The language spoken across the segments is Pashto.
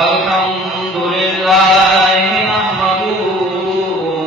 अल्हम्दुलिल्लाहि नहमदुहु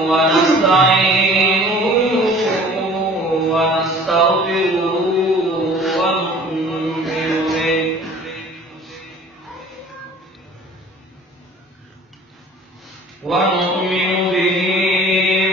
व नस्तईनुहु व नस्तगफिरुहु व नु'मिनु बिही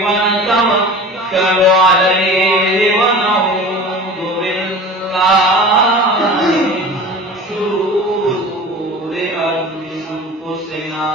व नतवक्कलु अलैहि व नऊज़ु बिल्लाहि मिन शुरूरि अनफुसिना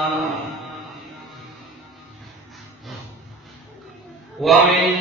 व मिन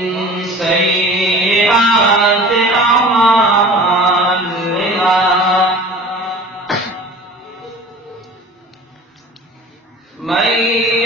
सय्यिआति अमालिना मन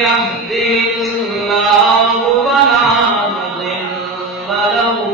यहदिहिल्लाहु फला मुदिल्ल लहु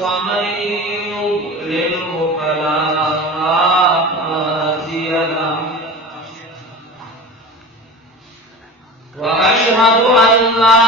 व मन युद्लिल्हु फला हादिय लहु व अशहदु अन ला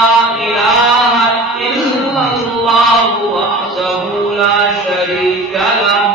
इलाहा इल्लल्लाहु वहदहु ला शरीका लहु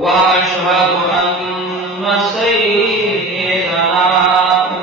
व अशहदु अन्ना सय्यिदना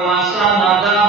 व सनदना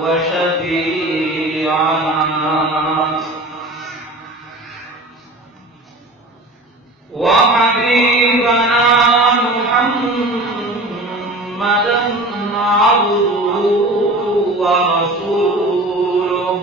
व शफीअना व हबीबना मुहम्मदन अब्दुहु व रसूलुहु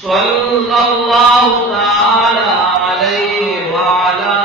सल्लल्लाहु तआला अलैहि व अला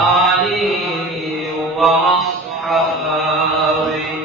आलिहि व अस्हाबिहि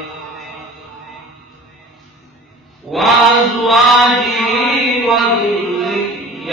व अज़वाजिहि व ذُرِّيَّاتِهि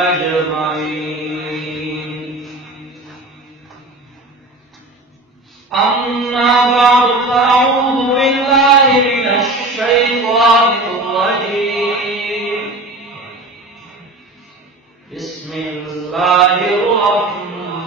अजमईन। अम्मा बअद फ़अऊज़ु बिल्लाहि मिनश शैतानिर रजीम। बिस्मिल्लाहिर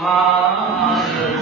रहमानिर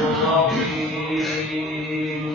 रहीम।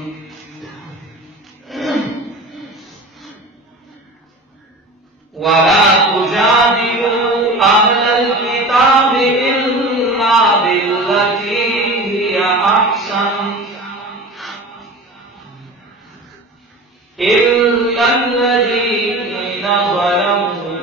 वला तुजादिलू अहलल किताबि इल्ला बिल्लती हिया अहसन इल्लल्लज़ीना ज़लमू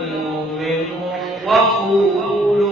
मिनहुम वक़ूलू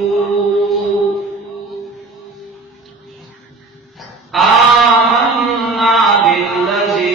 आमन्ना बिल्लज़ी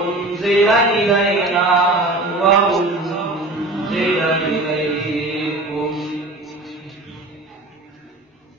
उन्ज़िल इलैना व उन्ज़िल इलैकुम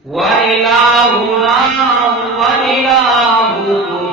व इलाहुना व इलाहुकुम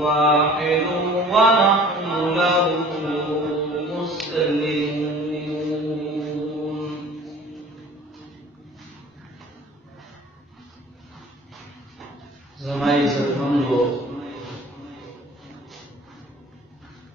वाहिदुन व नहनु लहु मुस्लिमून। ज़माए इज़्ज़तमंदो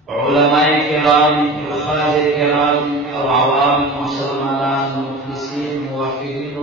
उलमाए किराम, हुफ़ाज़े किराम और आवाम मुसलमान मुख़लिसीन मुवह्हिदीन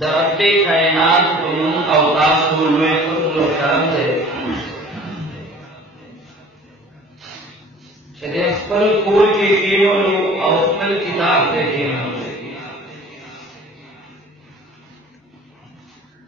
दरब्बे कायनात तुम अवतास बोलवे फज़्ल व करम से शदे खपल कोल के केवल और खपल किताब के केवल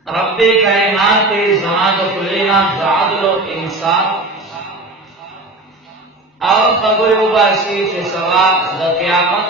रब्बे कायनात के ज़मात कुलेना आदल और इंसाफ और खबर उबासी से सवा द क़यामत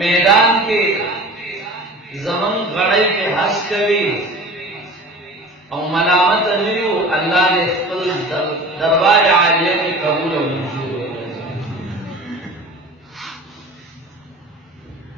मैदान के ज़मन गड़ई के हंस करी और मलामत नहीं अल्लाह ने दरबार आलिया के कबूल और मंजूर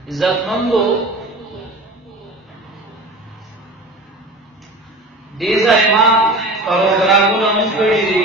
इज़्ज़तमंदो दीज़ा इमाम प्रोग्रामों में पढ़ी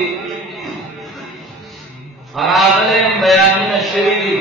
हराबले बयान नशरी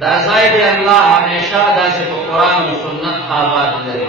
दासाई के अल्लाह हमेशा दासे को कुरान और सुन्नत आबाद करे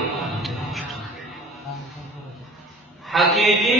हकीकी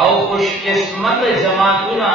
और खुशकिस्मत जमातुना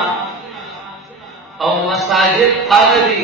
और मसाजिद आदि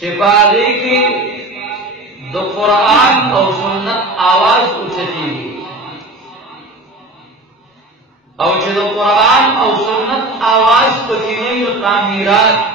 शिफादी की दो कुरान और सुन्नत आवाज उठती और जो कुरान और सुन्नत आवाज पकीने तामीरात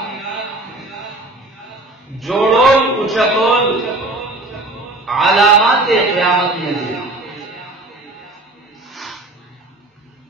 जोड़ोल उछकोल आलामात क़यामत में दिया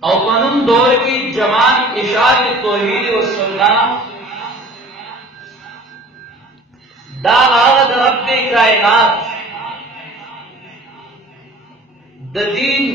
और पनुम दौर की जमात इशात तौहीद व सुन्नत दा आगद रब्बे कायनात ददीन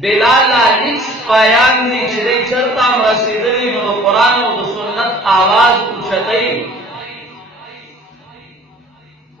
बिलाला इस पायान ने चिरे चलता मसीदरी में कुरान और सुन्नत आवाज उछतई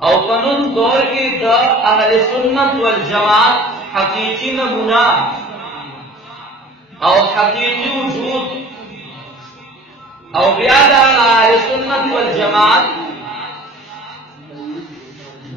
और पनुन दौर की द अहले सुन्नत वल जमात हकीकी नमूना और हकीकी वजूद और ब्यादा अहले सुन्नत वल जमात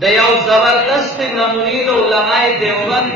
दयाव जबरदस्त नमूनीद उलमाए देवबंद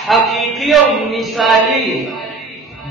हकीकी और मिसाली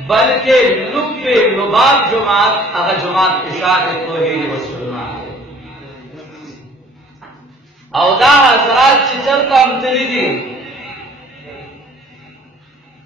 बल्कि लुब्बे लुबाब जमात अगर जमात इशात तौहीद व सुन्नत औदा हजरात चिचरता अमतली दी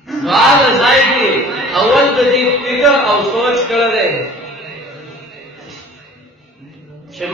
नवाज जाएगी अव्वल बदी फिक्र और सोच कर रहे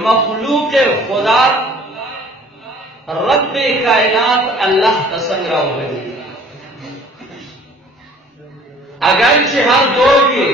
मखलूक खुदा रब्बे कायनात अल्लाह तसंग रहा हुआ अगरचे हर दौर के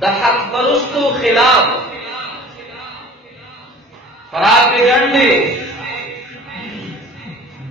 दहक परस्तु खिलाफ फराबगंडे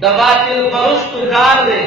दबातिल परस्तु गार दे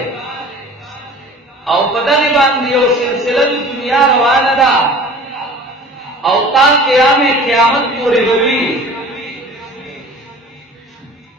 और पदनी बांधी और सिलसिला दुनिया रवाना दा अवतार क़यामत पूरी हुई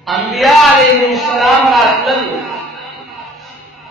अंबिया अलैहिस्सलाम रातल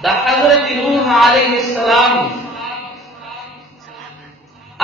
द हज़रत नूह अलैहिस्सलाम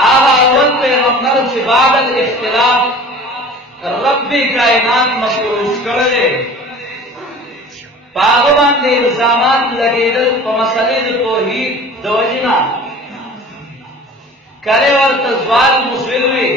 आगा अव्वल पैगंबर से बादल इख्तिलाफ रब्बे कायनात मफरूज कर दे पागवान दे इल्जामात लगेदल मसले तौहीद दवजना करे और तजवाल मुसविलवी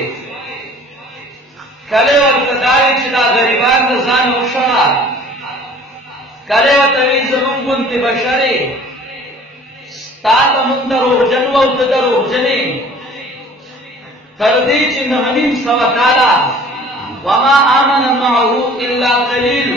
करे और कदाई चिदा गरीबान रजान उशा करे और तवीज मुंगुंती बशरे स्तात मुंदरो जनवो तदरो जने करदी चिन्हनीम सवकाला वमा आमन माहू इल्ला कलील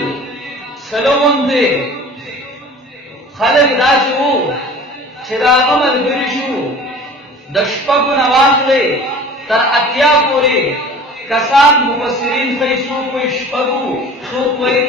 सलोमंदे खलक दाशु चिरागमल बिरिशु दशपगु नवाजले तर अत्या पूरे कसान मुफस्सिरीन कई सो कोई शपगु सो कोई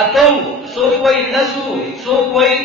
अतौ सो कोई नसु सो कोई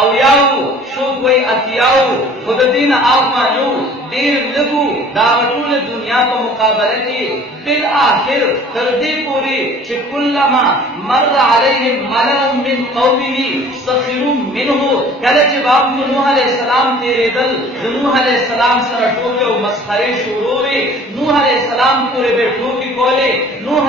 अवयाऊ सो कोई अतियाऊ खुद दीन आफानू देर लगू दावतुल दुनिया को मुकाबले की फिर आखिर तरदी पूरी चिकुल्लमा मर अलैहिम मलअ मिन कौमिही सखिरू मिनहु कल जवाब नूह अलैहिस्सलाम तेरे दल नूह अलैहिस्सलाम सर टोके मस्खरे शुरू हुए नूह अलैहिस्सलाम पूरे बेटू की कोले नूह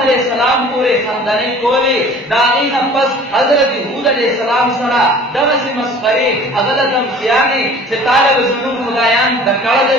अलैहिस्सलाम पूरे खानदानी कोले दाइन पस हजरत हूद अलैहिस्सलाम सरा दवसी मस्खरे अगलदम कियाने सितारे वजुन खुदायान दकाल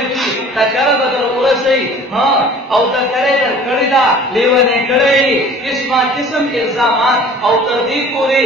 तकर बदल उरसई हां और तकरे दर कड़ीदा लेवने कड़े किस्मा किस्म के इल्जामात और तरदीद पूरे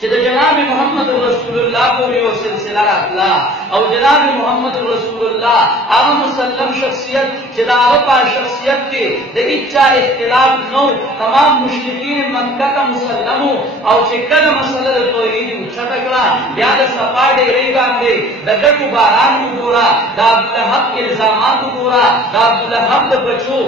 चिद जनाब मोहम्मद रसूलुल्लाह पूरे और सिलसिला अखला और जनाब मोहम्मद रसूलुल्लाह आम मुसल्लम शख्सियत चिदा पा शख्सियत के इच्छा इख्तिलाफ नो तमाम मुश्रिकीन मक्का का मुसल्लमो और चिकन मसला तौहीद उछटकड़ा याद सपाडे रही बांधे दगटू बारान को गोरा दाबुल हक इल्जामात को गोरा दाबुल हक बचो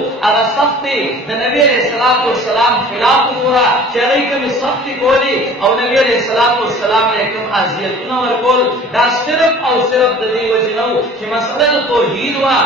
अगर सख्ती नबी अलैहिस्सलाम को सलाम खिलाफ को गोरा चले के सख्ती कोली और नबी अलैहिस्सलाम को सलाम अलैकुम अज़ियत नवर कोल दा सिर्फ और सिर्फ दली वजनो कि मसला तौहीद वा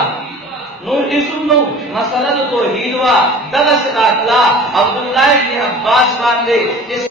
नूर इसुनो मसला तौहीद वा दरस अखला अब्दुल्लाह इब्न अब्बास बांधे इस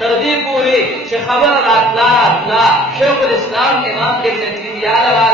तरदी पूरी से खबर अखला शेखुल इस्लाम इमाम इब्न तैमिया वाला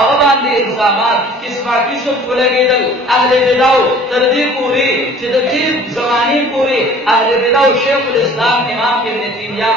और बांधे इल्जामात किस्मा किस्म खुलेगेदल अहले बिदाओ तरदी पूरी चिदजीब जवानी पूरी अहले बिदाओ शेखुल इस्लाम इमाम इब्न तैमिया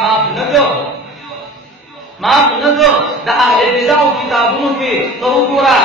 माफ न दो दा अहले बिदाओ किताबों की तो पूरा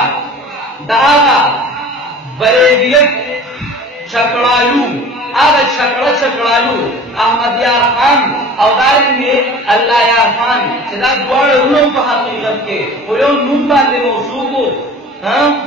दागा بریلیت چکڑالو آغا چکڑالو احمد یار خان او دارنگی اللہ یار خان چدا دوار انہوں پا حقیقت کے خلیو نوم باندے موصوبو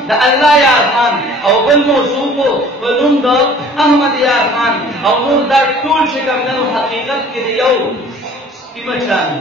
دا اللہ یار خان او بل موصوبو بلوم دا احمد یار خان او نور دا طول شکم دنو حقیقت کے دیو سپیمچانو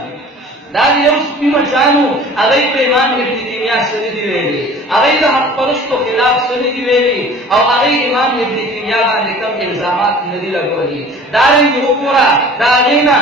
دا دیو سپیمچانو اگئی پہ امام ابن تیمیہ سنی دی ویلی اگئی دا حق پرستو خلاف سنی دی ویلی او اگئی امام ابن تیمیہ باندے کم الزامات ندی لگو دی دارنگی حکورا دا غینا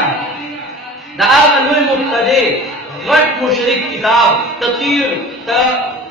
دا آغا نوی مبتدے غٹ مشرک کتاب تطیر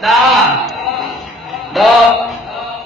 دا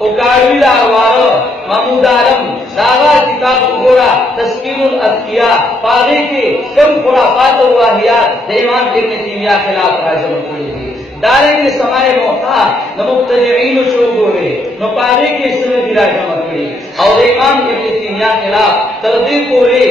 اکاروی لاروارو محمود عالم داغا کتاب گورا تسکین الاذکیاء پاگے کے کم خرافات و واہیات دا امام ابن تیمیہ خلاف راجم کری دی دارنگی سمائے موتا نمبتدعین و شوگورے نو پاگے کے سنہ دی راجم کری اور امام ابن تیمیہ خلاف تردید کورے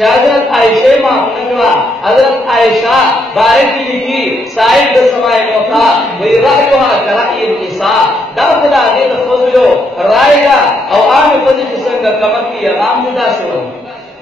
حضرت عائشہ ماں حضرت عائشہ بارے کی لکھی صاحب سمائے موتا وہی رائیوہا کرائی النساء دا خدا غیر خضلو رائے گا او آمی فضل قسم کا کمر کی امام جدا سو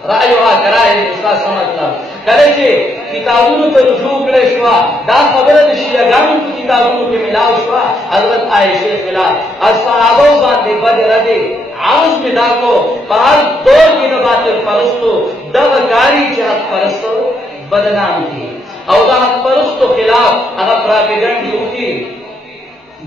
رائیوہا کرائی النساء سمجھلا کرے چھے کتابونو پر رجوع کرے شوا دا خبرت شیعگانو کی کتابونو کے ملاو شوا حضرت عائشہ خلاف از صحابوں باندے بد ردے عوض میں دا کو پہر دور کی نباتل پرستو دغکاری چاہت پرستو بدنام کی او دا حق پرستو خلاف اگر پراپیگنڈی ہوتی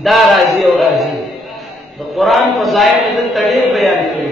دا راضی اور راضی دا قرآن فضائل میں دن تڑیر بیان کری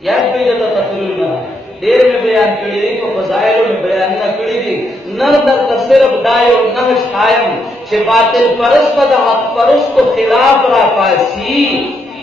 یاد بھی جاتا تقریرنا دیر میں بیان کری دی تو فضائلوں میں بیان نہ کری دی نر در تصرف دائیو نمش قائم چھے باطل پرست دا حق پرست کو خلاف را پاسی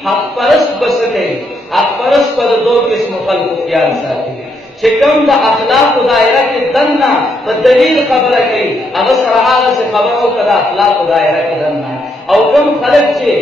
حق پرست بسکے حق پرست پر دو قسم خلق خیال ساتھی چھے کم دا اخلاق دائرہ کے دننا پر دلیل خبر کئی اگر سرحال سے خبروں کا دا اخلاق دائرہ کے دننا او کم خلق چھے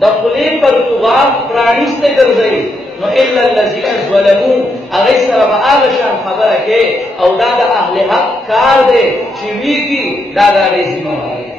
دا خلی پر تغاف پرانیستے کر گئی نو الا الذين ظلموا اغیسر با آغشان خبر کے او دادا اہل حق کار دے چیوی کی دادا ریزی مواری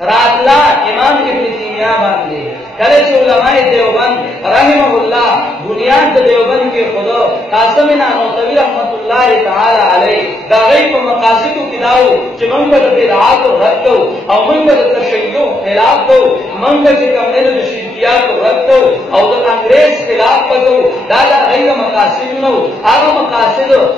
راتلا امام ابن تیمیہ باندے کلچ علماء دیوبند رحمہ اللہ بنیاد دیوبند کے خدا قاسم نانوتوی رحمت اللہ تعالی علیہ دا غیب مقاصد کی داو چی منگل بدعات رد دو او منگل تشیع خلاف دو منگل چی کمنل شرکیات رد دو او دا انگریز خلاف دو دا غیب مقاصد نو آغا مقاصد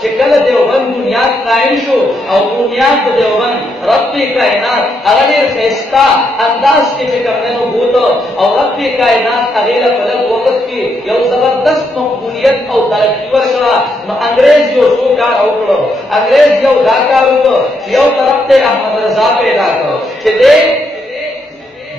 چی کل دیوبند بنیاد قائم شو او بنیاد دیوبند رب کائنات اغلیر خیستا انداز کے چکمنل بوتو او رب کائنات اغیلا فلد وقت کی یو زبردست مقبولیت او ترقی ورکڑا نو انگریز یو سوکار اوکڑو انگریز یو داکار اوکڑو یو طرف تے احمد رضا پیدا کرو چھے دے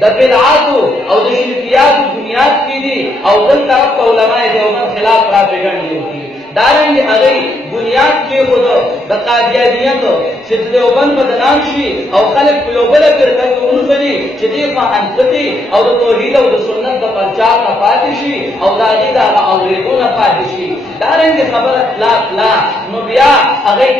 دا بدعاتو او دا شرکیاتو بنیاد کی دی او دل طرف علماء دیوبند خلاف را بگڑنی ہوتی دارنگی اگئی بنیاد کے خود دا قادیانیتو چھے دیوبند بدنام شی او خلق پیوبلا پر تک انفنی چھے دیفا انفتی او دا توحید او دا سنت دا پرچار نا پاتشی او دا غیدہ دا اوریدو نا پاتشی دارنگی خبر اطلاق لا نو بیا اگئی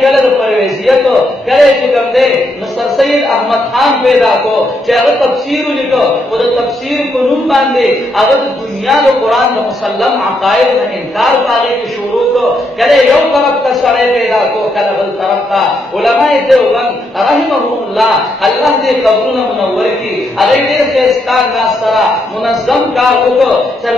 کل دا پرویزیتو کلے چکم دے مصر سید احمد خان پیدا کو چھے اگر تفسیرو لکو خود تفسیر کو نم باندے اگر دنیا دا قرآن دا مسلم عقائد دا انکار پاگے کی شروع کو کلے یو طرف کا سڑے پیدا کو کل بل طرف کا علماء دیوبند رحمہم اللہ اللہ دے قبرون منور کی اگر دیر خیستان ناسترا منظم کارو کو چل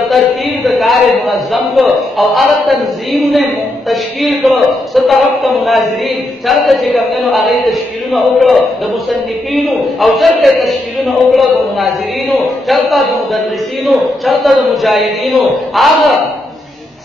ترکیب کار منظم کو اور اگر تنظیم نے تشکیل کرو سترف کا مناظرین چلتا چکمنو اگر تشکیلون اکڑو دا مصنفینو او چلتا تشکیلون اکڑو دا مناظرینو چلتا دا مدرسینو چلتا دا مجاہدینو آگر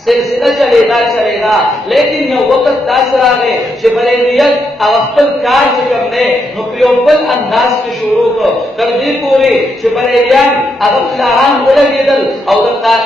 سلسلہ چلے گا لیکن یہ وقت داس راگے چھے بریلیت اغفل کار چکم نے نکریوبل انداز کی شروع کو تردید پوری چھے بریلیان اغفل آرام اولگی دل او دا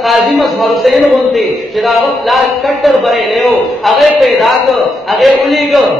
قاضی مظہر حسین بنتی چھے دا اغفل کٹر بریلیو اگے پیدا کر اگے اولی کر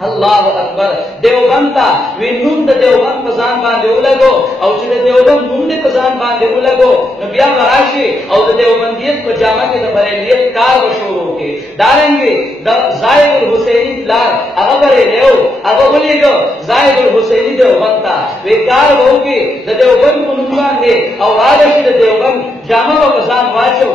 اللہ اکبر دیوبند تا وی نون دا دیوبند پزان باندے اولگو او چھ دیوبند نون دے پزان باندے اولگو نبیا براشی او دا دیوبندیت کو جامع کے دا بریلیت کار و شروع کے دارنگی دا زائد الحسینی دلار اگا بریلیو اگا اولگو زائد الحسینی دیوبند تا وکار وو کې د دیوبند په نوم باندې او راغی د دیوبند جامه او کسان واچو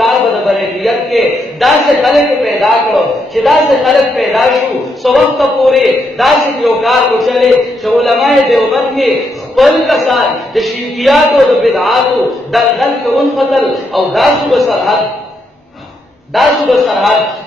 کار به د بریلیت کې داسې خلک پیدا کړو چې داسې خلک پیدا شو سو وخت پورې داسې یو کار وچلې چې علماء دیوبند کې خپل کسان د شرکیاتو د بدعاتو دلدل کوون قتل او داسو بسرحد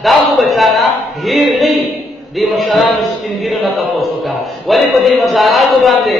داسو بچانا هیر نہیں دی مشران سپینګیرو نه تاسو کا ولی په دې مزاراتو باندې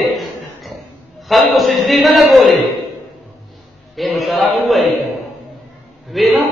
خلکو سجدي نه لګولې دې مشران وایي وینا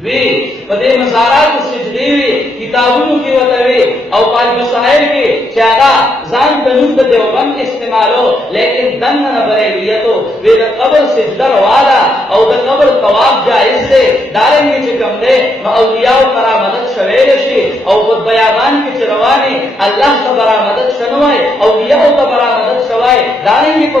وی په دې مزاراتو سجدي وی کتابونو کې وته وی او پاج مسائل کې چې هغه ځان د نوم د دیوبند استعمالو لیکن دن نه بریلیتو وی د قبر سجده رواله او د قبر طواف جائز دی دارنګ چې کوم دی نو اولیاء کرامت شویل شي او په بیان کې چې رواني الله تبارک مدد شنوای اولیاء تبارک شوای دارنګ په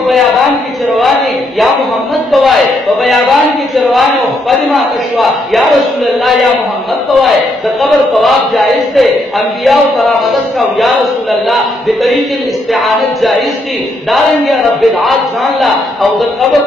بیان کې چې رواني یا محمد توای په بیان کې چې رواني او فاطمه تشوا یا رسول الله یا محمد توای د قبر طواف جائز دی انبیاء کرامت کا یا رسول الله بطریق الاستعانت جائز دی دارنګ رب العاد ځان لا او د قبر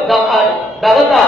دغه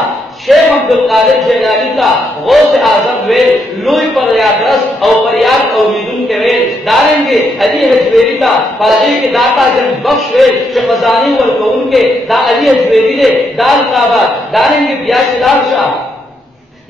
شیخ عبدالقادر جیلانی تا غوث اعظم ویل لوی پر یادرس او پریاد او میدون کے ویل دارنگے علی حجویری تا پاگی کے داتا جن بخش ویل چه خزانی ورکون کے دا علی حجویری دے دال کعبہ دارنگے بیاسی لال شاہ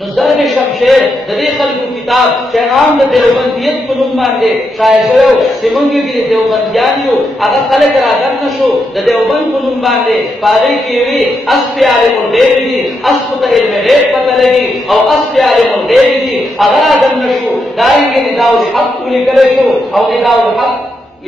نو ضرب شمشیر د دې خلکو کتاب چې عام د دیوبندیت په نوم باندې شایع شوی چې موږ کې دیوبندیان یو هغه خلک راځم نشو د دیوبند په نوم باندې پاره کې وی اس پیاره مونږ دی اس په علم غیب پته لګي او اس پیاره مونږ دی هغه راځم نشو دایږي نداو حق لیکل شو او نداو حق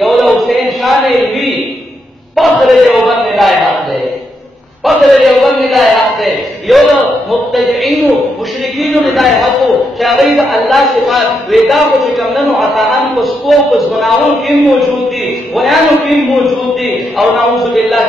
یو له حسین شان وی فخر دیوبند ندای حق دی فخر دیوبند ندای حق دی یو مبتدعين مشرکین ندای حق شاغید الله صفات ودا کو چې کمنو عطاان پسکو پس بناو کې موجود دي ویانو کې موجود دي او نعوذ بالله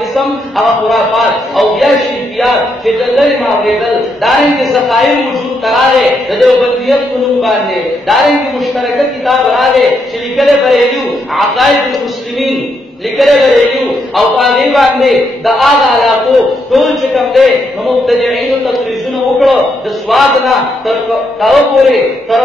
قسم او خرافات او بیا شرکیات چې دلته ما ویدل دارنګ صفای موجود تراله د دیوبندیت په نوم باندې دارنګ مشترکه کتاب راغې چې لیکل بریلیو عقاید المسلمین لیکل بریلیو او پاګی باندې د هغه علاقو ټول چې کوم دي مبتدعين تقریزونه وکړو د سواد نه تر کاو پورې تر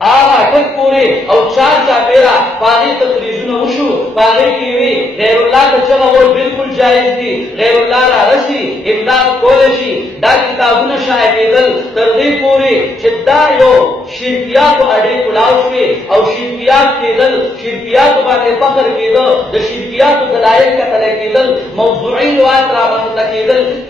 آغا تک پوری او چار پیرا پاگی تقریزونه وشو پاگی کیوی غیر اللہ کا چگہ وہ بالکل جائز دی غیر اللہ را رسی امداد کولشی دا کتابون شایدل تردی پوری چدا یو شرکیات اڑی کلاو شوی او شرکیات کیدل شرکیات باندې فخر کیدل د شرکیات دلائل کا تلے کیدل موضوعی روایت را باندې کیدل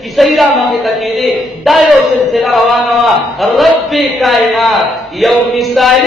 کسی را باندې کیدل دا یو سلسلہ روانه رب کائنات یو مثال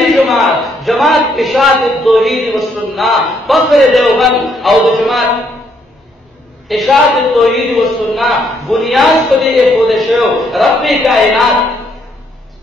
جماعت اشاعت التوحید والسنہ فخر دیوبند او جماعت اشاعت التوحید والسنہ بنیاد پر دے خود شو رب کائنات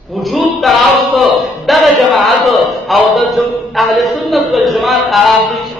وجود تراوست در جماعت او اہل سنت والجماعت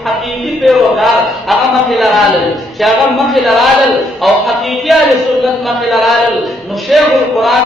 حقیقی پیروکار اغا مخی لرالل شاگم مخی لرالل او حقیقی اہل سنت مخی لرالل نشیخ القرآن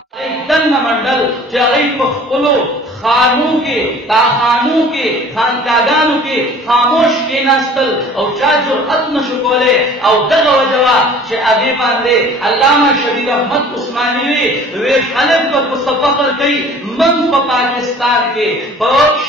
دن مندل چاہی مخبلو خانوں کے تاخانوں کے خانقاگانوں کے خاموش کے نستل او چاچو ختم شکولے او دغ وجوا چه ابھی باندے علامہ شبیر احمد عثمانیوی وی خلق کو فخر کئی من پا پاکستان کے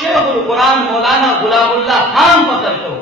شیخ القرآن مولانا غلام اللہ خان فخر کو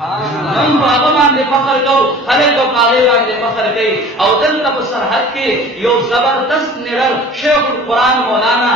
من بابا باندې فخر کو خلک کو پاغي باندې فخر کوي او دلته په سرحد کې یو زبردست نړل شیخ القرآن مولانا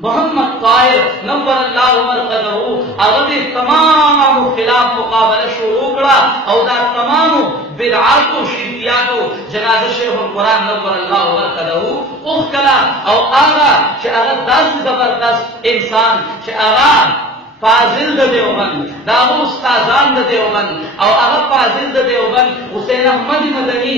محمد طاهر نور الله مرقده هغه تمام خلاف مقابله شروع کړه او دا تمام بدعات او شرکیات جنازه شیخ القرآن نور الله مرقده او کلا او هغه چې هغه داسې زبردست انسان چې هغه فاضل د دیوبند دا استادان د دیوبند او هغه فاضل د دیوبند حسین احمد مدنی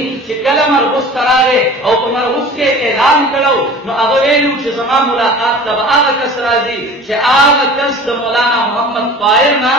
چې کله مرغوس تراغه او په مرغوس کې اعلان کړو نو هغه ویلو چې زما ملاقات ته هغه کس راځي چې هغه کس د مولانا محمد طاهر نه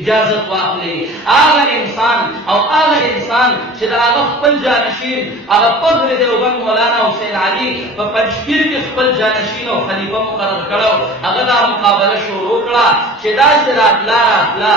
اجازت واخلي هغه انسان او هغه انسان چې دا خپل جانشین هغه فخر دیوبند مولانا حسین علی په پنځپیر کې خپل جانشین او خلیفہ مقرر کړو هغه دا مقابله شروع کړه چې دا سرات لا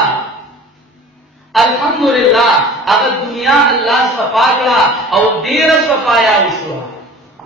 الحمدلله هغه دنیا الله صفا کړه او ډیر صفایا وشوه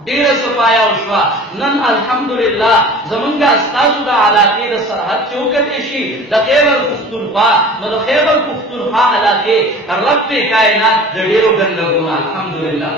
ډیر صفایا وشوه نن الحمدلله زمونږه استاد د علاقې د سرحد چوکټ شي د خیبر پختونخوا نو د خیبر پختونخوا علاقې رب کائنات د ډیرو ګندګونو الحمدلله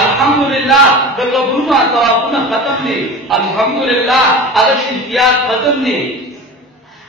الحمدلله د قبرونو طوافونه ختم دي الحمدلله هغه شرکیات ختم دي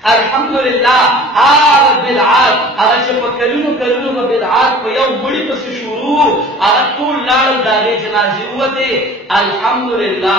الحمدلله هغه بدعات هغه چې په کلونو په بدعات په یو مړي پسې شروع هغه ټول لاړل د هغې جنازې ووتې الحمدلله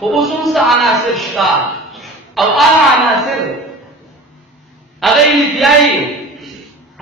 خو اوس هم څه عناصر شته او هغه عناصر هغه یې بیایي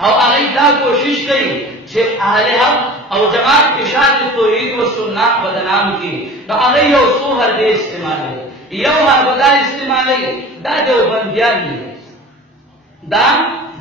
او هغه دا کوشش کوي چې اهل حق او جماعت کې شاته توحید و سنت بدنام کی نو هغه یو څو حربې استعمالوي یو حربدا استعمالوي دا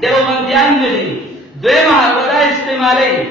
دیوبندیان دي دویم حربدا استعمالوي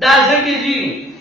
دا ځکه دي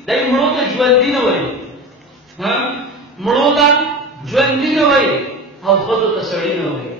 دای مړو ته ژوندي نه وایي مړو ته ژوندي نه وایي او ښځو ته سړي نه وایي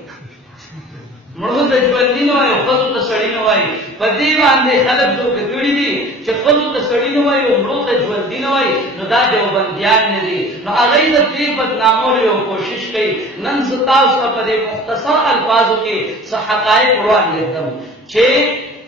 مړو ته ژوندي نه وایي او ښځو ته سړي نه وایي په دې باندې خلک دوکه کړي دي چې ښځو ته سړي نه وایي او مړو ته ژوندي نه وایي نو دا دیوبندیان نه دي نو هغوی د دې بدنامولو یو کوشش کوي نن زه تاسو ته په دې مختصر الفاظو کې څه حقایق وړاندې کړم چې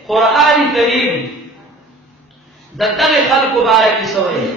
قرآن کریم د دغه خلکو باره کې څه وایي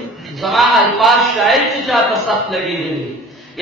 زما الفاظ شاید چې چاته سخت لګېدلي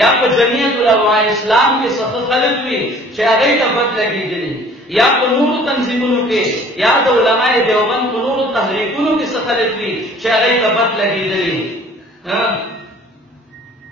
یا په جمعیت العلماء اسلام کې څه خلک وي چې هغوی ته بد لګېدلي یا په نورو تنظیمونو کې یا د علماء دیوبند په نورو تحریکونو کې څه خلک وي چې هغوی ته بد لګېدلي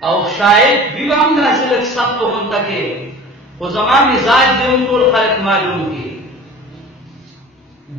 او شاید دوی به هم داسې لږ سخت غونته کې خو زما مزاج دې هم ټول خلک معلوم کړي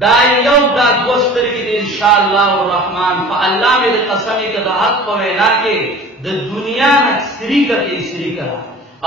دا یو دا دوه سترګې دي انشاءالله الرحمن په الله مې د قسمې که د حق په وینا کې د دنیا نه سریکه کې سریکه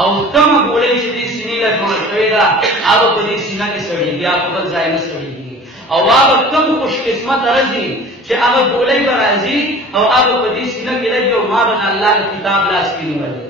او کومه ګولۍ چې دې سینې له جوړه شوې ده هغه په دې سینه کې سړېږي یا په بل ځای نه سړېږي او هغه کوم خوش قسمته راځي چې هغه ګولۍ به راځي او هغه په دې سینه کې لګي او ما به د الله د کتاب لاس کې نیولی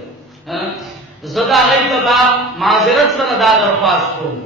زه د هغوی ته به معذرت سره دا درخواست کوم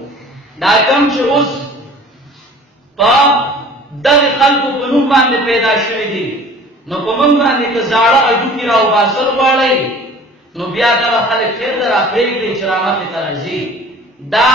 دا کوم چې اوس په دغه خلکو په نوم باندې پیدا شوي دي نو په موږ باندې که زاړه هډوکي راوباسل غواړئ نو بیا دغه خلک خیر ته راپرېږدئ چې رامخې ته راځي دا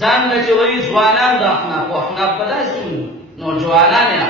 ځان ته چې وایي ځوانان د احنافو احناف به داسې وو نوجوانان یې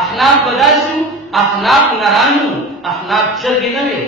احناف به داسې وو احناف نرانو احناف چرګې نه وې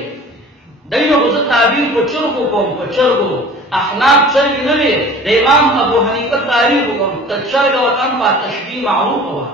دوی به زه تعبیر په چرګو کوم په چرګو احناف چرګې نه وې د امام ابو حنیفه تعریف وکړم ته چرګه وطن په تشبیه معروفه وه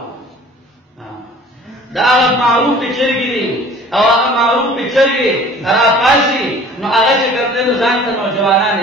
دا هغه معروفې چرګې دي او هغه معروفې چرګې راپاشي نو هغه چې کوم دی نو ځان ته نوجوانان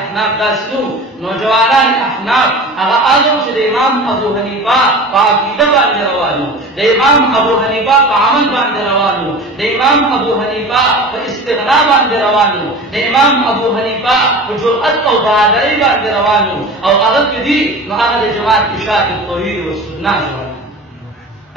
احناف داسې نو نوجوانان احناف هغه هغه چې د امام ابو حنیفه په عقیده باندې روان وو د امام ابو حنیفه په عمل باندې روان وو د امام ابو حنیفه په استغنا باندې روان وو د امام ابو حنیفه په جرأت او بهادرۍ باندې روان وو او هغه چې دي نو هغه د جماعت اشاعة توحید و سنت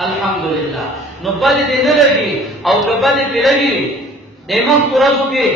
الحمدلله نو بل دې نه لګي او که بل دې لګي د مخ ورځو کې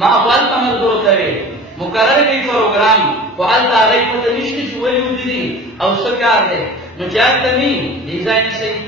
ما اول تمرګو کوي مقرره کوي پروګرام او هلته هغوی پته نشته چې ولې ودرېدي او څه کار دی نو چې هلته نه وي ډیزاین صحیح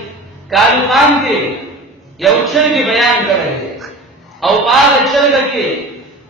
کالوخان کې یو چرګې بیان کړی دی او په هغه چرګه کې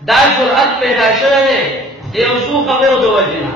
دا جرأت پیدا شوی دی د یو څو خبرو د وجې نه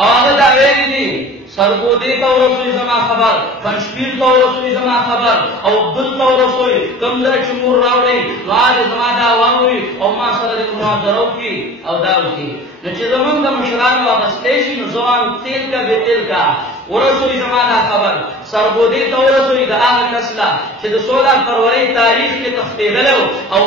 او هغه دا ویلي دي سرگودی ته ورسوي زما خبر پنجپیر ته ورسوي زما خبر او بل ته ورسوي کوم ځای چې مور راوړئ نو هغه زما دا واوري او ما سره دې مناظره وکړي او دا وکړي نو چې زمونږ د مشرانو اخیستی شي نو زما تیل کا بې تیل کا ورسوي زما دا خبر سرگودی ته ورسوي د هغه کس لا چې د 16 فروری تاریخ کې تښتېدلی او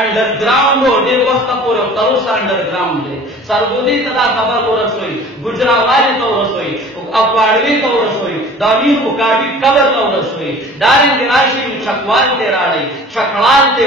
انډرګراونډ و ډېر وخته پورې او تر اوسه انډرګراونډ دی سرگودی ته دا خبر ورسوي ګجراوالې ته ورسوي اکواړوي ته ورسوي د امیر اکاډي قبر ته ورسوي دارنګې راشي چکوال ته راړئ چکړال ته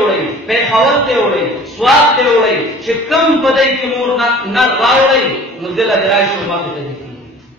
وړئ پېښور ته وړئ سوات ته وړئ چې کوم په دی کې مور نه راوړئ نو دله دې راشي مخې ته دې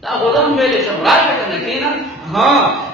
دا غوډم ویلې شم راشه که نه کښېنه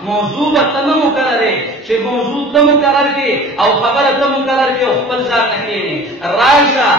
موضوع به ته نه مقررې چې موضوع ته مقرر کړې او خبره ته مقرر کړې او خپل ځان نه کښېنې راشه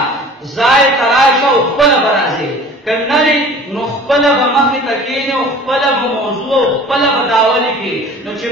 ځای ته راشه او خپله به راځې کنری نو خپل به مخې ته کېني او خپل به موضوع او خپل به دعوه لیکي نو چې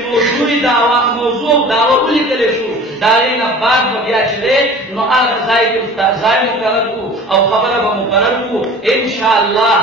موضوع او دعوه ولیکلی شو د هغې نه بعد به بیا چې دی نو هغه ځای کې ځای مقرر کړو او خبره به مقرر کړو انشاءالله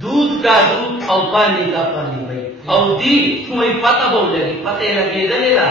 دودھ کا دودھ او پانی کا پانی بھائی او دی کوئی پتہ بول لگی پتہ لگی دلیلا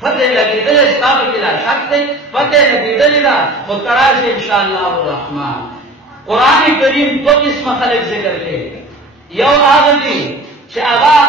فتح لگیدل ستابه کې لا شک دی فتح لگیدل دا خو تراش انشاءالله الرحمن قرآن کریم دو قسم خلق ذکر کوي یو هغه دي چې هغه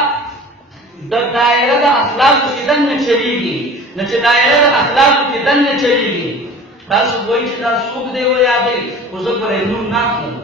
د دایره د اخلاقو کې دننه چلیږي نو چې دایره د اخلاقو کې دننه چلیږي تاسو وایئ چې دا څوک دی ویا دی خو زه پرې نوم نه اخلم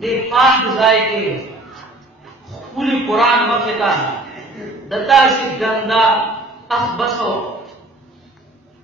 دې پاک ځای کې ښکلي قرآن مخې ته د داسې ګنده اخبصو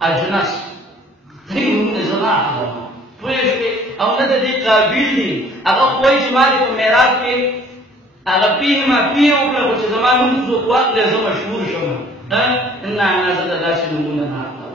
اجنس دینونه زما پوهېږئ او نه د دې قابل دي هغه وایي چې ما دې په معراج کې هغه پیه وکړه خو چې زما نوم څوک واخلي زه مشهور شم نه زه د داسې نومونه نه اخلم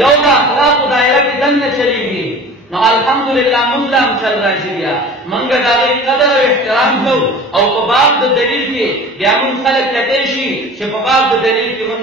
یو د اخلاقو دایره کې دننه چلیږي نو الحمدلله موږ لا هم چل راشي بیا موږ د هغې قدر او احترام کوو او په باب د دلیل کې بیا موږ خلک کتی شي چې په باب د دلیل کې موږ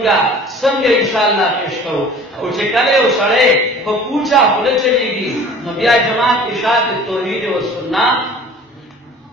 څنګه انشاءالله پیش کوو او چې کله یو سړی په کوچه خوله چلېږي نو بیا جماعت اشاعت توحید و سنت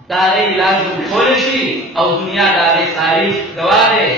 د هغې لازم کولی شي او دنیا د هغې تاریخ ګواه دی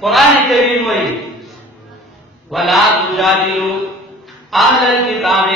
قرآن کریم وایي ولا تجادلوا اهل الكتاب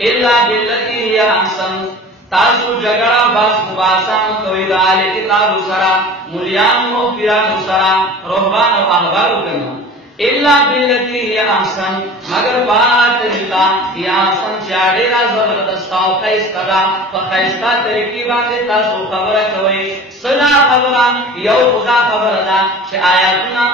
الا بالتي هي احسن تاسو جګړه باس مباسان کوي د اهل کتاب سره مليان او پیرانو سره رهبان او احبارو کنه الا بالتي هي احسن مگر بات رضا یا احسن چاډه را زبردست او خیستا په خیستا طریقې باندې تاسو خبره کوي صدا خبره یو خدا خبره ده چې آیاتنا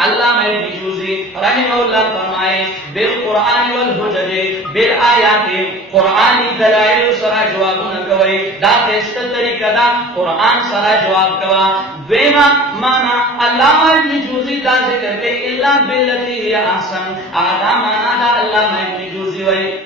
علامه ابن جوزی رحمه الله فرمایي بالقران والحجج بالآیات قرآنی دلائل سره جوابونه کوي دا خیسته طریقه ده قرآن سره جواب کوا دویما معنا علامه ابن جوزی دا ذکر کوي الا بالتي هي احسن اغدا معنا دا علامه ابن جوزی وایي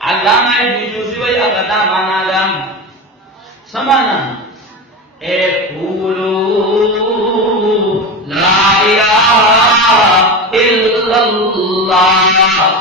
علامه ابن جوزی وایي اغدا معنا دا سمانا قولوا لا اله الا الله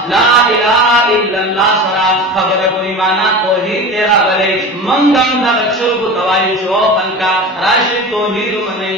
لا اله الا الله سرا خبر کوي معنا توحید تیرا بلې منګم دا چوب توای جو پنکا راشي توحید منې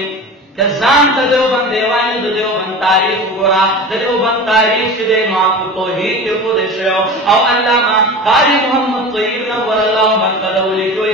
کزان ته دیوبند دیوانه د دیوبند تاریخ وګورا د دیوبند تاریخ چې د ما توحید ته کو دشو او علامه قاری محمد طیب نور الله مقدس لیکوي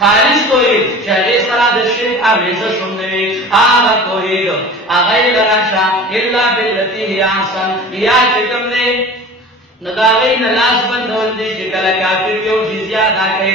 خالص توحید چې سره د شرک اوریزه شوندوي هغه توحید هغه لراشه الا بالتي هي احسن یا چې کوم دی نو دا غي نه لاس بندول دي چې کله کافر یو جزیه ادا کوي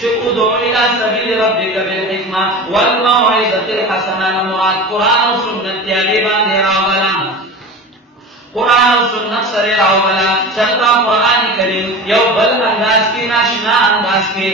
چې ادعو الى سبيل ربك بالحکمه والموعظه الحسنه مراد قران او سنت یې باندې راولا قرآن و سنت سره راولا چلتا قرآن کریم یو بل انداز کی ناشنا انداز کی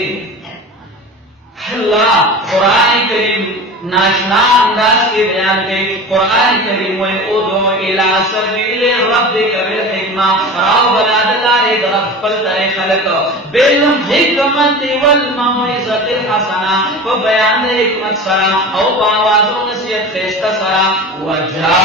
اللہ قرآن کریم ناشنا انداز کی بیان کی قرآن کریم وی ادعو الى سبیل ربک بالحکمہ راولا دلاری درخ پل تر خلق بالحکمت والموعظۃ الحسنہ و بیان حکمت سرا او باواز و نصیحت خیستہ سرا وجادلهم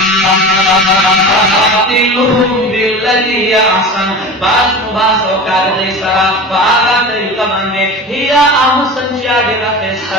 بالتي هي احسن باس مباس او کار دی سرا باغا طریقہ باندې هي احسن شاګه خیستہ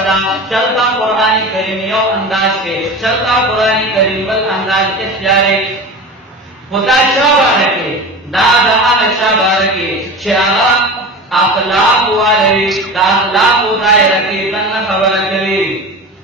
چلتا قرآن کریم یو انداز کے چلتا قرآن کریم بل انداز اختیاری خدا شابه کے دادا آغا شابه کے چاہا اخلاق والوی دا اخلاق دائرہ کی تن خبر کری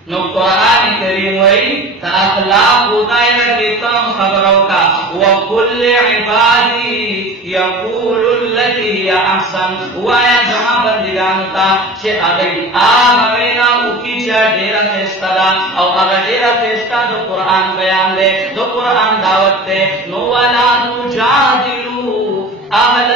نو قرآن کریم وی تا اخلاق دائرہ کی تن خبروں کا وَكُلِّ عِبَادِي يَقُولُ الَّتِي هِيَ أَحْسَنُ وَيَا جمع بندگانتا چه اگئی آموینا اوکی چه ڈیرہ خیستا دا او اگر ڈیرہ خیستا دو قرآن بیان دے دو قرآن دعوت دے نو وَلَا نُجَادِلُوا أَهْلَ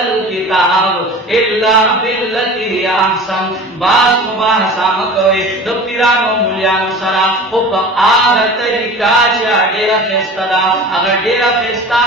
الْكِتَابِ إِلَّا ادفع بالتي هي احسن باس مباحثه مکوئ د پیرانو مولیانو سره خو په هغه طریقه چې ډېره ښایسته ده هغه ډېره ښایسته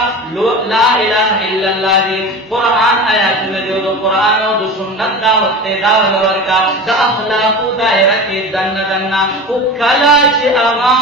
لا اله الا الله دی قرآن آیاتونه دی د قرآن او د سنت دعوت ته دعوت ورکا د اخلاقو دایره کې دنه خو کله چې هغه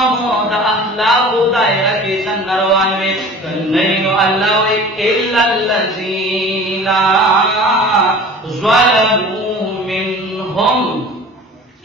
د اخلاقو دایره کې څنګه روان وي نو الله وی الا الذين ظلموا منهم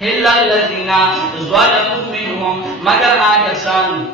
الا الذين ظلموا منهم مگر آکسان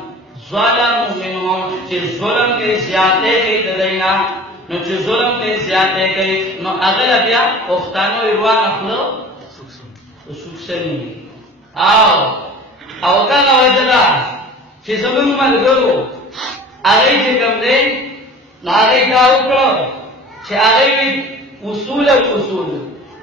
ظلموا منهم چې ظلم کې زیاته کوي دلینا نو چې ظلم کې زیاته کوي نو هغه بیا پښتانه ویوان خپل سوکسنی او کله وځلا چې زمون ملګرو هغه چې کوم دی نو هغه دا وکړو چې هغه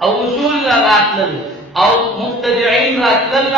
اصول راتلل او مبتدعين راتلل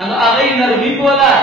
نو هغه نرمي کولا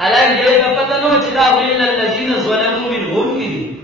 الان دې په پته نو چې دا ویل الذين ظلموا منهم دي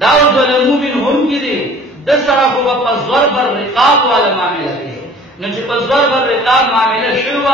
دا ظلموا منهم دي د سره په ضرب الرقاب ولا معاملې نو چې په ضرب الرقاب معاملې شروع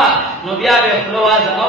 نو بیا به خپلواز نو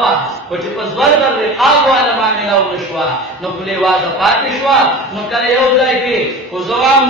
او چې په ضرب الرقاب ولا معاملې وشوا نو خپلواز پاتې شو نو کله یو ځای کې او زمان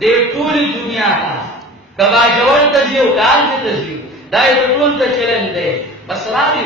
د ټول دنیا کبا جوړ ته یو کال ته ځي دا یو ټول ته چلند دی بس راځي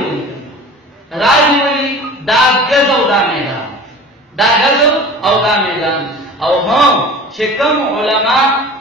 دا غزو دا میدان او هم چې کوم علما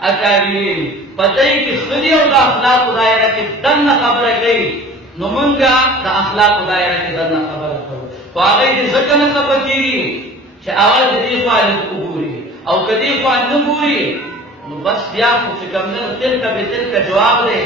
اکابرین پدې کې خدي او د اخلاق دایره کې دنه خبره کوي نو مونږه د اخلاق دایره کې دنه خبره کوو خو هغه دې ځکه نه خبر کیږي چې اول دې فعال وګوري او کدی فعال نه ګوري نو بس بیا خو چې کوم نه تلک جواب دی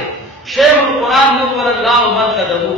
شیخ القرآن نور الله مرقدو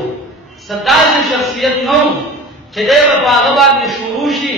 ستاسو شخصیت نو چې دې په هغه باندې شروع شي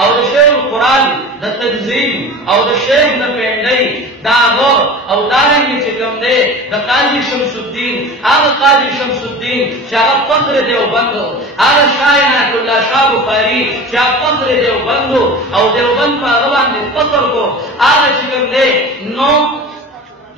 او د شیخ القرآن د تنظیم او د شیخ د پندای داغو او دارنګ چې کوم دی د قاضي شمس الدین هغه قاضي شمس الدین چې هغه فخر دیوبند هغه شاعر الله شاه بخاری چې فخر دیوبند او دیوبند په هغه باندې فخر کو هغه چې کوم دی نو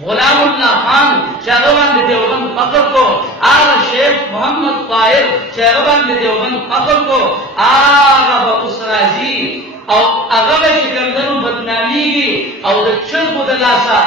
غلام الله خان چې هغه باندې دیوبند فخر کو هغه شیخ محمد طاهر چې هغه باندې دیوبند فخر کو هغه به اسرازي او هغه به شکندنو بدناميږي او د چرګو د لاسه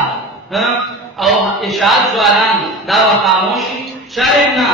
او اشاعت ځوانان دا خاموشي شاعرنا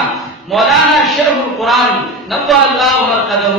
مولانا شیخ القرآن نور الله مرقده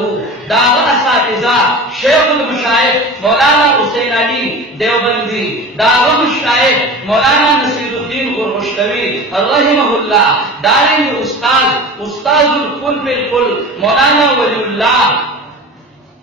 دا اساتذه شیخ المشایخ مولانا حسین علی دیوبندی دا مشایخ مولانا نصیر الدین غرغشتوی رحمه الله دارنګ استاد الکل بالکل مولانا ولی الله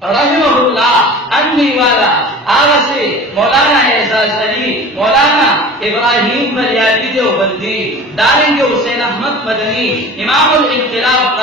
رحمه الله انی والا آغسی مولانا اعزاز علی مولانا ابراہیم بریادی دیوبندی دارنگ حسین احمد مدنی امام الانقلاب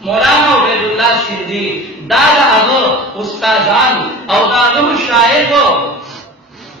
مولانا عبید اللہ شردی دادا اغو استادان او داغو مشایخ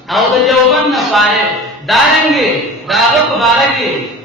او دا دیوبند نفارق دارنگی داغو مبارکی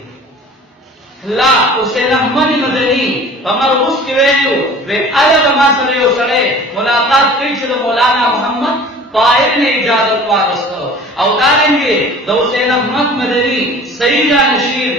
لا حسین احمد مدنی فمرغوس کی ویلو وی عدد ما سره یو سره ملاقات کوي چې مولانا محمد طاهر نے اجازت واغستو او دارنګي د حسین احمد مدنی صحیح جانشین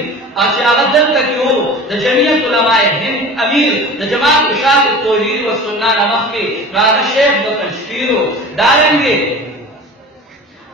اشعار دلته کې وو د جمعیت علماء هند امیر د جماعت اشاعت توحید و سنت نمخ کې راغ شیخ د پنځپیرو دارنګي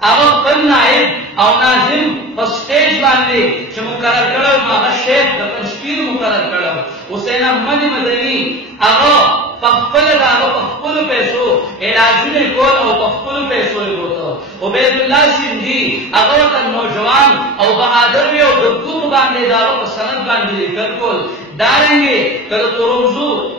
هغه خپل نائب او ناظم په سټیج باندې چې مقرر کړو هغه شیخ د پنځپیر مقرر کړو حسین احمد مدنی هغه په خپل پیسو علاجونه کول او په خپل پیسو یې وته عبید الله سیندی هغه د نوجوان او بهادر وی او د کوم باندې دا په سند باندې لیکل کول دارنګي کله تورمزو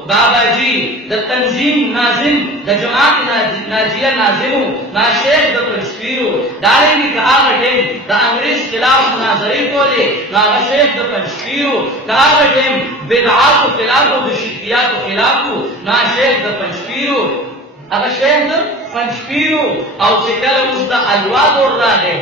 باباجی د تنظیم ناظم د جماعت ناجیه ناظمو ناشیخ د پنځپیرو دارنګي هغه ټیم د انګریز خلاف مناظرې کولې هغه شیخ د پنځپیرو هغه ټیم بدعات خلاف او د شرکیات خلاف ناشیخ د پنځپیرو هغه شیخ د پنځپیرو او چې کله اوس د الواد ور راغی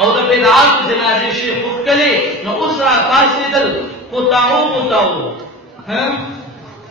او د بدعات جنازې شیخ وکړي نو اوس را فاسدل قطاو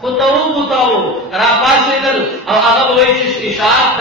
कुताऊ रापासेदल और अगब वही इशात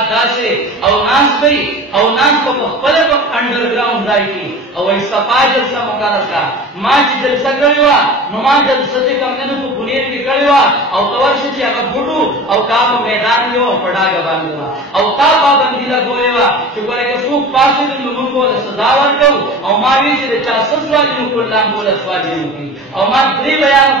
दासे और नास भाई और नास को पहले को अंडरग्राउंड जाएगी और वही सपाजल सा मुकालत का माच जलसा करेवा नुमान जलसा से कम ने तो बुनियाद की करेवा और तवर्ष से अगर बुडू और काम मैदान में वो पड़ा गवान हुआ और तापा बंदीला गोलेवा शुक्र है कि सूख पासे दिन लोगों को सजावट करो और मावी से चार ससुराल में कुल्लाम बोले स्वाजी होगी और मां द्री बयान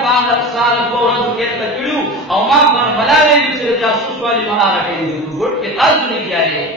पांग साल को रंग के तकड़ू और मां मलावे से चार ससुराल महारा के गुड के ताज नहीं किया है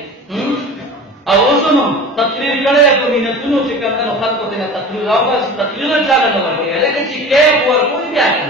और उसनो तकरीर करे तो इन सुनो से करता है खल को तेरा तकरीर होगा तकरीर ज्यादा न बढ़े लेकिन चिके और कोई भी आके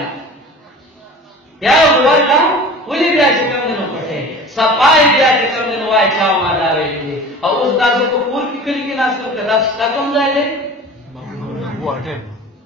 क्या हुआ था कोई भी आके करने न पड़े सफाई भी आके करने न वाई छाव मारा रहे और उस दास को पूर की कली की नाश करके रास्ता कम जाए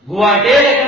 गुवाटे लेकिन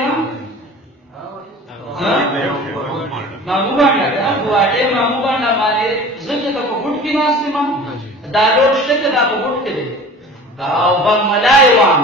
मामू बांडा गुवाटे मामू बांडा मारे जिंदगी को गुट की नाश से मामू दालोट से da ko gutte da bang malayawam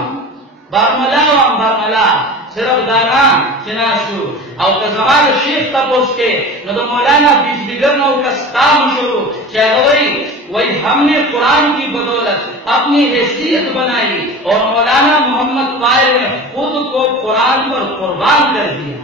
barmala sirab dana chinashu aw ka zaman sheikh tapos ke no to मौलाना बीच बिगड़ना का काम शुरू चाहे वही हमने कुरान की बदौलत अपनी हैसियत बनाई और मौलाना मोहम्मद फायर ने खुद को कुरान पर कुर्बान कर दिया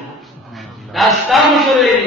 रास्ता मशहूर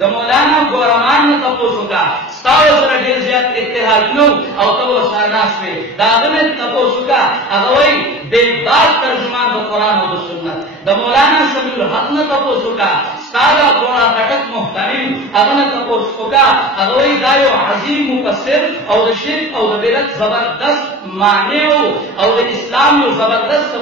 तो मौलाना गोरमान ने तपोसु का स्टावर डेजियत इत्तेहाद नो और तो सरनास में दादने तपोसु का अगवई बेबाक तर्जुमान तो कुरान और सुन्नत द मौलाना समीउल हक ने तपोसु का स्टारा गोरा कटक मुहतमिम अगने तपोसु का अगवई दायो अजीम मुफस्सिर और शिर्क और बिदअत जबरदस्त माने हो और इस्लाम में जबरदस्त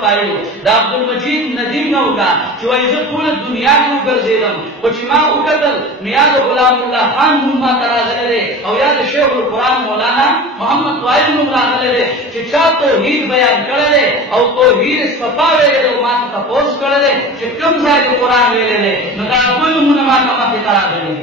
पाई हो द अब्दुल मजीद नदीम ने होगा जो ऐसे पूरी दुनिया को कर देदम कुछ मां उकतल नियाज गुलामुल्लाह खान मुम्मा तराजले और याद शेखुल कुरान मौलाना मोहम्मद वाइल मुरादले शिक्षा तो हीद बयान करे और तो हीद सफावे तो मान का पोस्ट करे चिकम साहिब कुरान ले मगर कुल मुनमा का पिता दे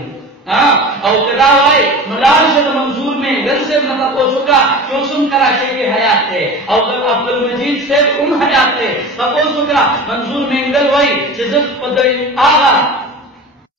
हां और कदावाई मुलाशद मंजूर में घर से न तपोसुका क्यों सुन कराचे के हयात थे और अब्दुल मजीद से उन हयात थे तपोसुका मंजूर में गल वही जिज्जत पदई आगा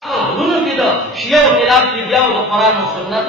दोनों की तो शिया खिलाफ की ब्याह और कुरान और सुन्नत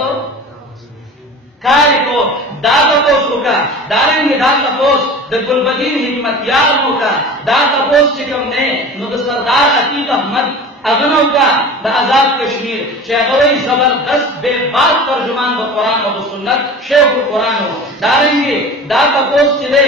काय को दादा पोस का दारेंगे दादा पोस द गुलबदीन हिम्मत यार का दादा पोस चिकम ने नुद सरदार अतीक अहमद अगनों का द आजाद कश्मीर शेखवई जबरदस्त बेबाक तर्जुमान द कुरान और सुन्नत शेख कुरान दारेंगे दादा पोस चिले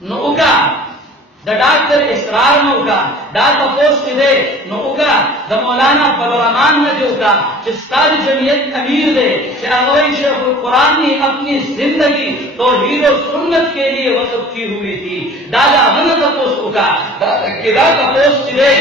नौका द डॉक्टर इसरार नौका दादा पोस चिले नौका द मौलाना फलोरमान नजूका चिस्तारी जमीयत अमीर दे शेखवई शेख कुरान ने अपनी जिंदगी तौहीद और सुन्नत के लिए वक़्फ की हुई थी दादा अगन पोस का दादा पोस चिले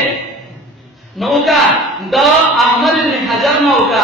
नौका द अहमद बिन हजर नौका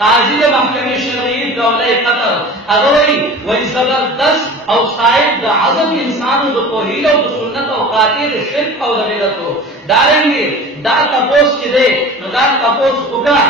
काजी महकमे शरीफ दौले कतर अगवई वही जबरदस्त और साहिब द आजम इंसान द तौहीद और सुन्नत और कातिल शिर्क और बिदअत दारेंगे दा तपोस चिदे न दा तपोस उका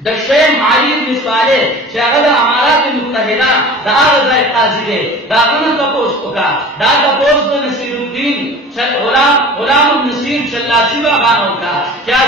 द शेख मालिक मिसाले शहद अमारात मुत्तहिदा दा रज़ा काजी दा कन तपोस उका दा तपोस द नसीरुद्दीन गुलाम नसीर चल्लासी बाबानों का क्या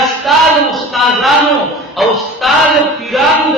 उस्तादानों और उस्ताद पीरान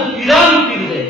पीर दे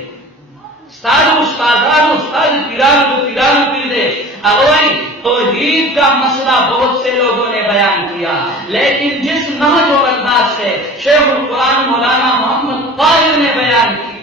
उस्ताद पीरान पीर दे अगवाई तौहीद का मसला बहुत से लोगों ने बयान किया लेकिन जिस नहज और अंदाज से शेखुल कुरान मौलाना मोहम्मद फायर ने बयान की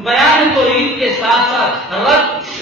बयान तौहीद के साथ साथ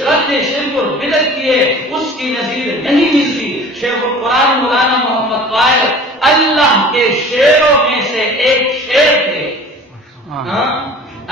रद्द शिर्क और बिदअत किए उसकी नजीर नहीं मिलती शेखुल कुरान मौलाना मोहम्मद फायर अल्लाह के शेरों में से एक शेर थे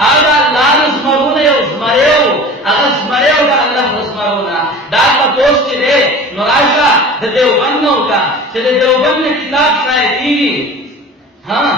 आगा लानस मरूने उस्मरेओ अगस मरेओ का अल्लाह उस्मरोना दाता पोस्ट दे नराशा द देवबंदों का चले देवबंद ने किताब शायद की हां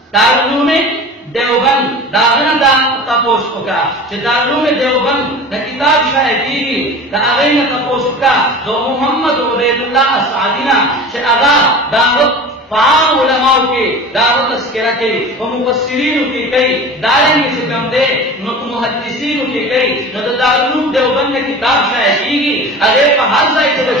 दारुल में देवबंद दागना दा तपोस का दारुल में देवबंद न किताब शायद की द अगैन तपोस का दो मोहम्मद उबैदुल्लाह सादिना से अगा दावत फाम उलमाओं के दावत तस्करा के व मुफस्सिरीन की कई दारेंगे से कम दे मुहद्दिसीन की कई न तो दारुल देवबंद ने किताब शायद की अरे पहाड़ से तो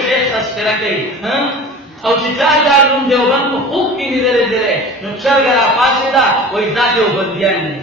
शेख तस्करा कई او چې چا جارون دیوبند په خوب کې لیدلې دي نو چرګه را پاسېدا وایي دا دیوبندیان دي.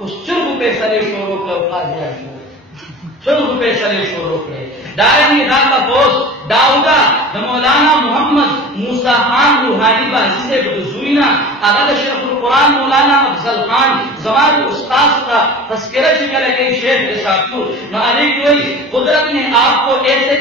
اوس چرګو فیصلې شروع کړ فاضل شو چرګو فیصلې شروع کړې دارنګه دا تاسو داودا د مولانا محمد موسی خان روحانی باندې سے بزوینا هغه شیخ القرآن مولانا افضل خان زمان استاد کا تذکرہ ذکر ہے شیخ رسالتو نو علی کوئی قدرت نے آپ کو ایسے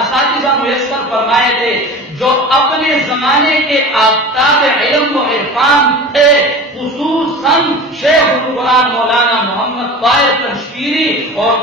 اساتذہ میسر فرمائے تھے جو اپنے زمانے کے آفتاب علم و عرفان تھے خصوصاً شیخ القرآن مولانا محمد طاہر تشکیری اور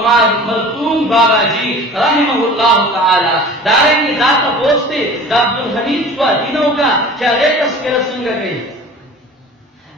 ملتون بابا جی رحمہ اللہ تعالی دارنگی ذات پوستے عبدالحمید سوادینوں کا کیا غیر تذکرہ سنگا گئی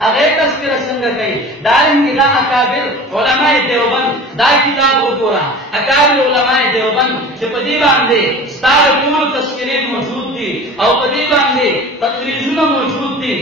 اگر تذکرہ سنگا گئی دارنگی دا اکابر علماء دیوبند دا کتاب اردورا اکابر علماء دیوبند چھ پدی باندے ستار کیوں تذکرین موجود دی او پدی باندے تقریزون موجود دی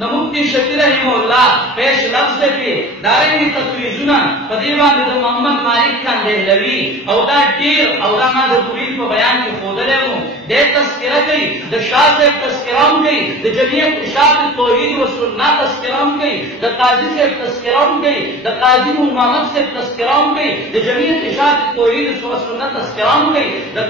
نمکتی شکر رحمہ اللہ پیش لفظ کے دارنگی تقریزونا قدیبان دا محمد مالک کان دہلوی او دا دیر او دا ما دا پولیل کو بیان کی خودلے ہوں دے تذکرہ گئی دا شاہ سے تذکرہم گئی دا جمعیت اشاعت توحید و سننا تذکرہم گئی دا قاضی سے تذکرہم گئی دا قاضی محمد سے تذکرہم گئی دا جمعیت اشاعت توحید و سننا تذکرہم گئی دا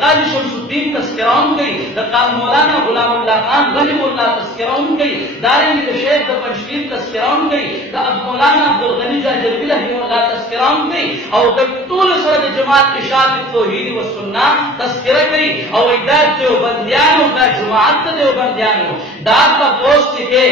قاضی شمس الدین تذکرہم گئی دا مولانا غلام اللہ خان غلیم اللہ تذکرہم گئی دارنگی دا شیخ دا پنشیر تذکرہم گئی دا مولانا عبدالغنی جاجربی رحمہ اللہ تذکرہم گئی او دا طول سرد جماعت اشاعت توحید و سننا تذکرہ گئی او ادار دیوبندیانو دا جماعت دیوبندیانو دا تا پوسٹ کے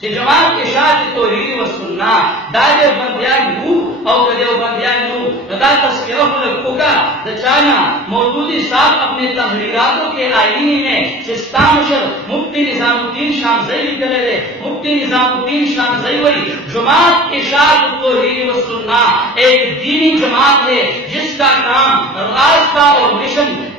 کہ جماعت اشاعت توحید و سننا دا دیوبندیان نو او دا دیوبندیان نو دا تذکرہ لکھوگا دا چانا موجودی صاحب اپنے تحریراتوں کے آئینی میں سستانشر مفتی نظام الدین شامزئی کرے رہے مفتی نظام الدین شامزئی وی جماعت اشاعت توحید و سننا ایک دینی جماعت ہے جس کا کام راستہ اور مشن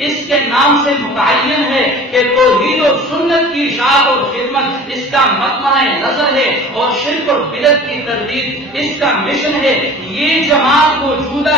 اس کے نام سے متعین ہے کہ توحید و سنت کی اشاعت اور خدمت اس کا مطمع نظر ہے اور شرک اور بدعت کی تردید اس کا مشن ہے. یہ جماعت موجودہ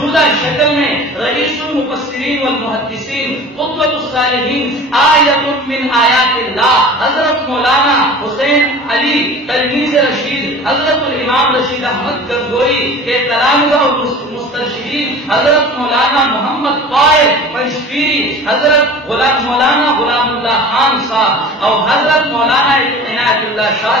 شکل میں رئیس المفسرین والمحدثین قطبۃ الصالحین آیت من آیات اللہ حضرت مولانا حسین علی تلمیذ رشید حضرت الامام رشید احمد گنگوئی کے تلامذہ اور مسترشدین حضرت مولانا محمد طاہر پنشپیری حضرت مولانا غلام اللہ خان صاحب اور حضرت مولانا عنایت اللہ شاہ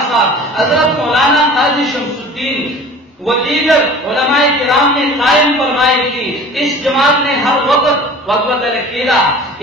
صاحب حضرت مولانا قاضی شمس الدین و دیگر علماء کرام نے قائم فرمائے کہ اس جماعت نے ہر وقت وقت رکھیلا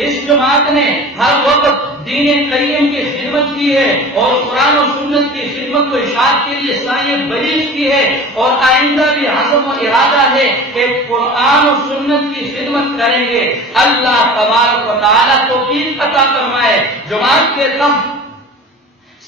اس جماعت نے ہر وقت دین قیم کی خدمت کی ہے اور قرآن و سنت کی خدمت و اشاعت کے لیے سعی بریز کی ہے اور آئندہ بھی عزم و ارادہ ہے کہ قرآن و سنت کی خدمت کریں گے. اللہ تبارک و تعالیٰ توفیق عطا فرمائے. جماعت کے لفظ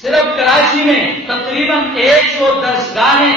صرف کراچی میں تقریباً 100 درسگاہیں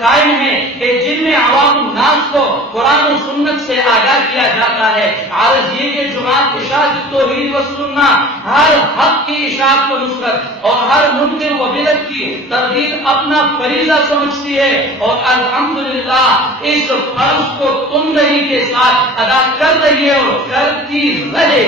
قائم ہیں کہ جن میں عوام الناس کو قرآن و سنت سے آگاہ کیا جاتا ہے. عرض یہ کہ جماعت اشاعت توحید و سننا ہر حق کی اشاعت و نصرت اور ہر منکر و بدعت کی تردید اپنا فریضہ سمجھتی ہے اور الحمدللہ اس فرض کو تندہی کے ساتھ ادا کر رہی ہے اور کرتی رہے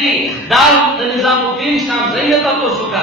گی. دار نظام الدین شامزئی کا تو سکا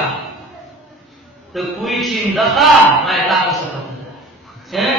تو کوئی چندخا میں لا سکتا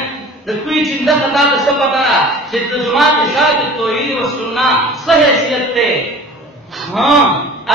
تو کوئی چندخا تا تو سب پتا جد جماعت اشاعت توحید و سننا صحیح حیثیت تے ہاں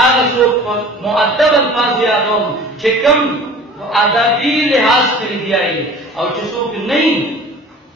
آگا سو مؤدب الفاظ یادوں چکم ادبی لحاظ کر دیا ہے اور چسو کہ نہیں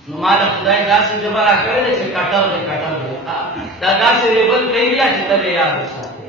نمالا خدای دا سے جبرا کرے دے چھے کٹر دے دا سے ریبل کہی لیا چھے تبے یاد ساتے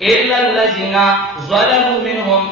ایلا اللذین ظلموا منہم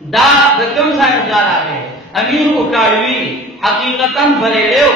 دا دکم سائنسدار آگے امیر اکاڑوی حقیقتاً بھرے لیو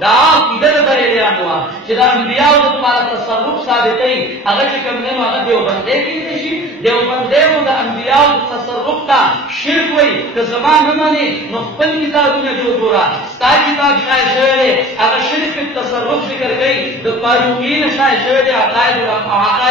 دا عقیدت بھرے لیا نوا چھے دا انبیاء دا تمہارا تصرف ثابتی اگر چکم نمو اگر دیوبندے کی دیشی دیوبندے و دا انبیاء دا تصرف تا شرک وی کہ زمان نمانی نخبل کتابوں نے جو دورا ستا کتاب شاہ شہرے اگر شرک تصرف ذکر گئی دا قانونین شاہ شہرے عقائد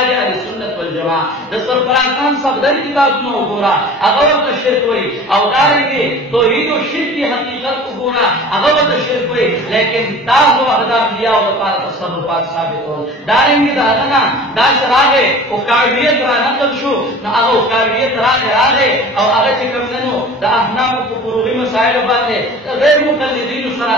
اہل سنت والجماعة د سرفراز خان صفدر کتابونه وګوره هغه ورته شرک وایي او دارنګې توحید او شرک کی حقیقت وګوره هغه ورته شرک وایي لیکن تاسو هغه انبیاء او لپاره تصرفات ثابتول دارنګې دا نه دا شراغه او کاویت را نقل شو نو هغه کاویت راغی او هغه چې کوم نو د احناف په فروعي مسائل باندې غیر مقلدین سره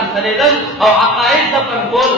خلیدل او عقاید د کنټرول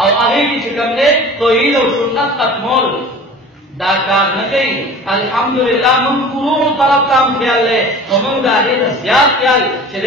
او هغه چې کوم نه توحید او سنت ختمول دا کار نه کوي الحمدلله موږ فروع طرف ته خیال له موږ دا دې زیات خیال چې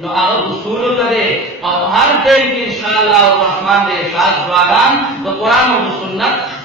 نو هغه اصول لري او هر ټیم کې ان شاء الله الرحمن دې شاد ځوانان د قران او سنت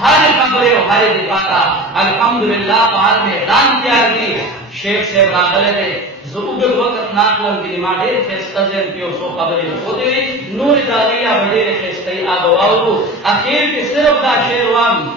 ہر خبر و ہر دفاع الحمدللہ باہر میدان تیار کی شیخ سے راغلے دے زبود وقت ناکلم کی نماڑے خیستہ زین پیو سو خبری ہوتے نور داغیہ بڑے خیستی آگواؤ اخیر کے صرف دا شیروان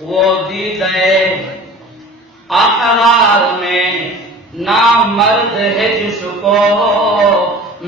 وہ دیدے احرار میں نام مرد ہے جس کو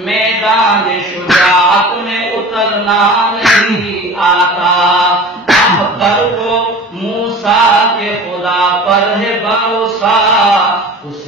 میدان شجاعت میں اترنا نہیں آتا پر کو موسیٰ کے خدا پر ہے بھروسہ اس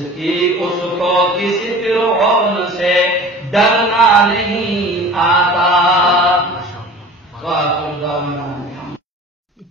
کو کسی فرعون سے ڈرنا نہیں آتا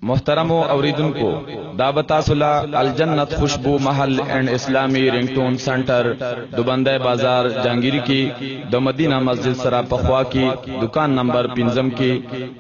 محترم اوریدن کو دعوت صلاح الجنت خوشبو محل اینڈ اسلامی رنگٹون سینٹر دوبندہ بازار جہانگیری کی دو مدینہ مسجد سرا پخوا کی دکان نمبر 5 کی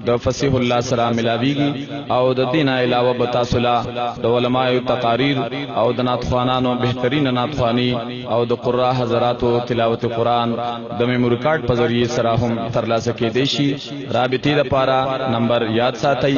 دو فصیح اللہ سرا ملاوی گی او د دین علاوہ بتا صلاح دو علماء تقاریر او د ناتخوانانو بہترین ناتخوانی او د قراء حضرات تلاوت قرآن د میموری کارڈ په ذریعے سرا هم ترلاسه کېدی شي رابطې لپاره نمبر یاد ساتئ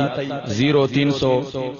0300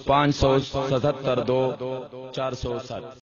577 2 407